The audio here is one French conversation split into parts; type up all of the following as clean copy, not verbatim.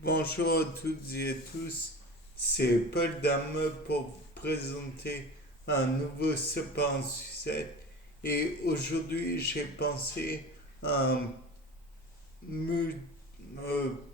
Bonjour à toutes et à tous, c'est Paul Dame pour vous présenter un nouveau sapin en sucette. Et aujourd'hui, j'ai pensé à un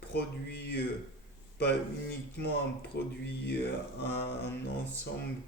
produit, pas uniquement un produit, un ensemble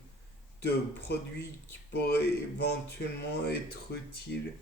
de produits qui pourraient éventuellement être utiles.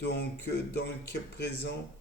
Donc, dans le cas présent,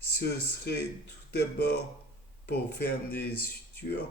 ce serait tout d'abord pour faire des sutures,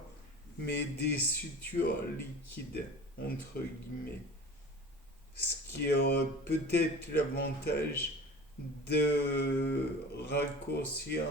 mais des sutures liquides, entre guillemets. Ce qui aurait peut-être l'avantage de raccourcir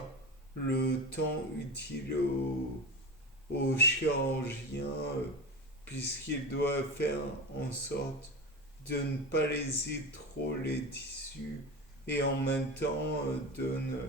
le temps utile au chirurgien, puisqu'il doit faire en sorte de ne pas léser trop les tissus et en même temps de ne...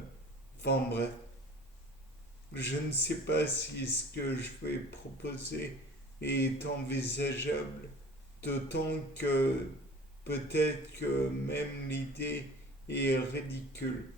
Enfin bref, je ne sais pas si ce que je vais proposer est envisageable, d'autant que peut-être que même l'idée est ridicule,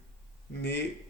mais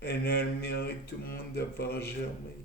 elle a le mérite au moins d'avoir germé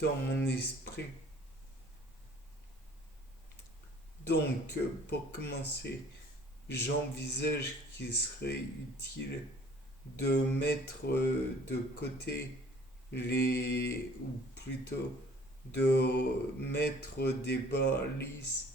dans mon esprit. Donc, pour commencer, j'envisage qu'il serait utile de mettre de côté ou plutôt de mettre des barres lisses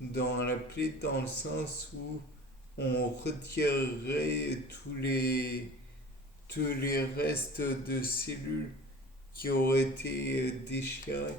dans la plaie dans le sens où on retirerait tous les restes de cellules qui auraient été déchirées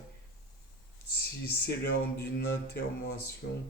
si c'est lors d'une intervention.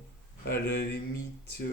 À la limite,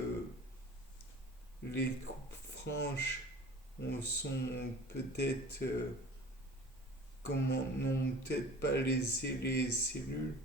les coupes franches sont peut-être comment n'ont peut-être pas lésé les cellules,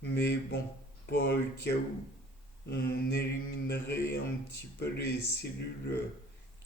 mais bon, pour le cas où, on éliminerait un petit peu les cellules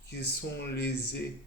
qui sont lésées,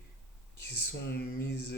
qui sont mises,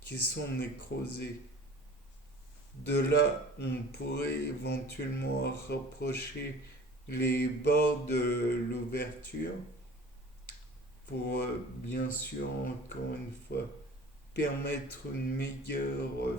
qui sont nécrosées. De là, on pourrait éventuellement rapprocher les bords de l'ouverture pour, bien sûr, encore une fois, permettre une meilleure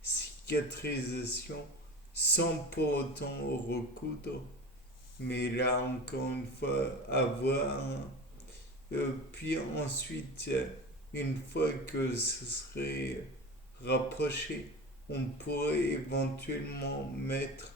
cicatrisation sans pour autant recoudre. Mais là, encore une fois, à voir, hein. Puis ensuite, une fois que ce serait rapproché, on pourrait éventuellement mettre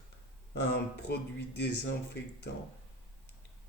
un produit désinfectant,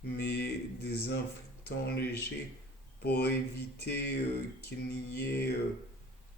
mais désinfectant léger pour éviter qu'il n'y ait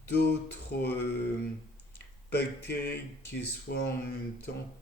d'autres bactéries qui soient en même temps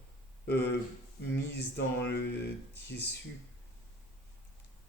euh, mises dans le tissu.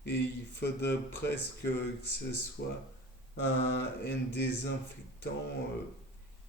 Et il faudrait presque que ce soit un désinfectant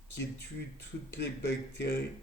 qui tue toutes les bactéries,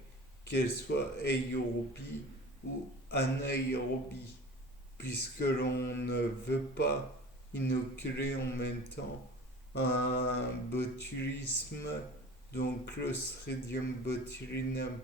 qu'elles soient aérobies ou anaérobies, puisque l'on ne veut pas inoculer en même temps un botulisme, donc Clostridium botulinum,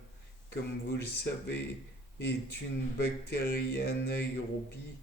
comme vous le savez, est une bactérie anaérobie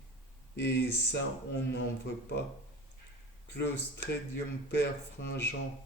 et ça, on n'en veut pas. Clostridium perfringens,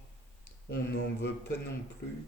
on n'en veut pas non plus.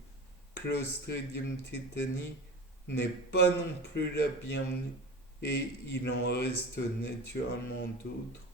Clostridium tetani n'est pas non plus la bienvenue et il en reste naturellement d'autres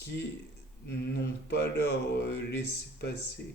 qui n'ont pas leur laissé passer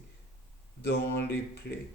dans les plaies.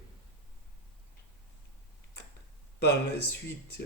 Par la suite,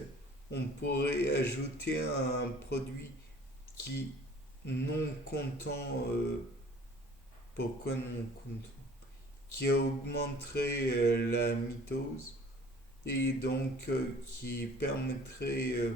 on pourrait ajouter un produit qui, non comptant, pourquoi non comptant, qui augmenterait la mitose et donc qui permettrait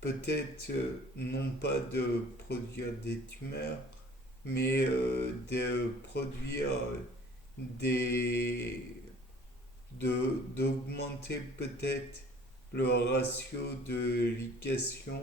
peut-être non pas de produire des tumeurs, mais de produire des d'augmenter peut-être le ratio de liquation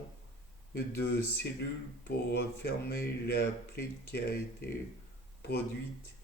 de cellules pour refermer la plaie qui a été produite.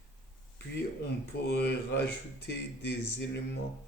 Puis on pourrait rajouter des éléments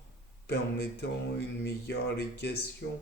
permettant une meilleure liquation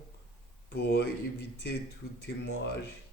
pour éviter tout hémorragie.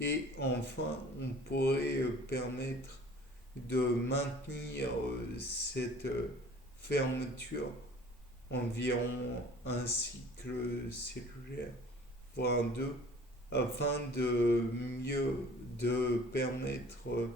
Et enfin, on pourrait permettre de maintenir cette fermeture environ un cycle cellulaire, voire deux, afin de mieux de permettre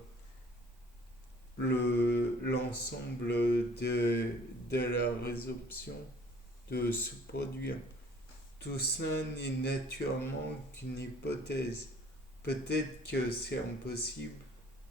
l'ensemble de la résorption de se produire. Tout ça n'est naturellement qu'une hypothèse. Peut-être que c'est impossible,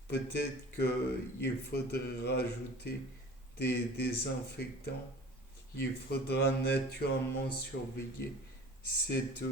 peut-être qu'il faudrait rajouter des désinfectants, il faudra naturellement surveiller cette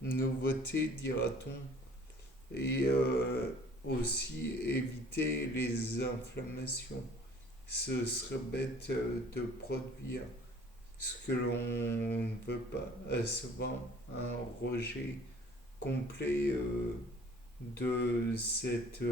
nouveauté, dira-t-on, et aussi éviter les inflammations. Ce serait bête de produire ce que l'on ne veut pas, à savoir un rejet complet de cette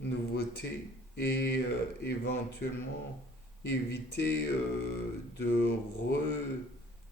nouveauté et éventuellement éviter de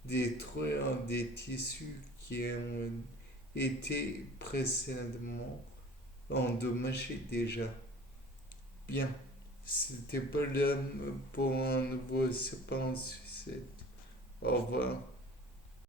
redétruire des tissus qui ont été précédemment endommagés déjà. Bien, c'était pas l'homme pour un nouveau sapin sucette. Au revoir.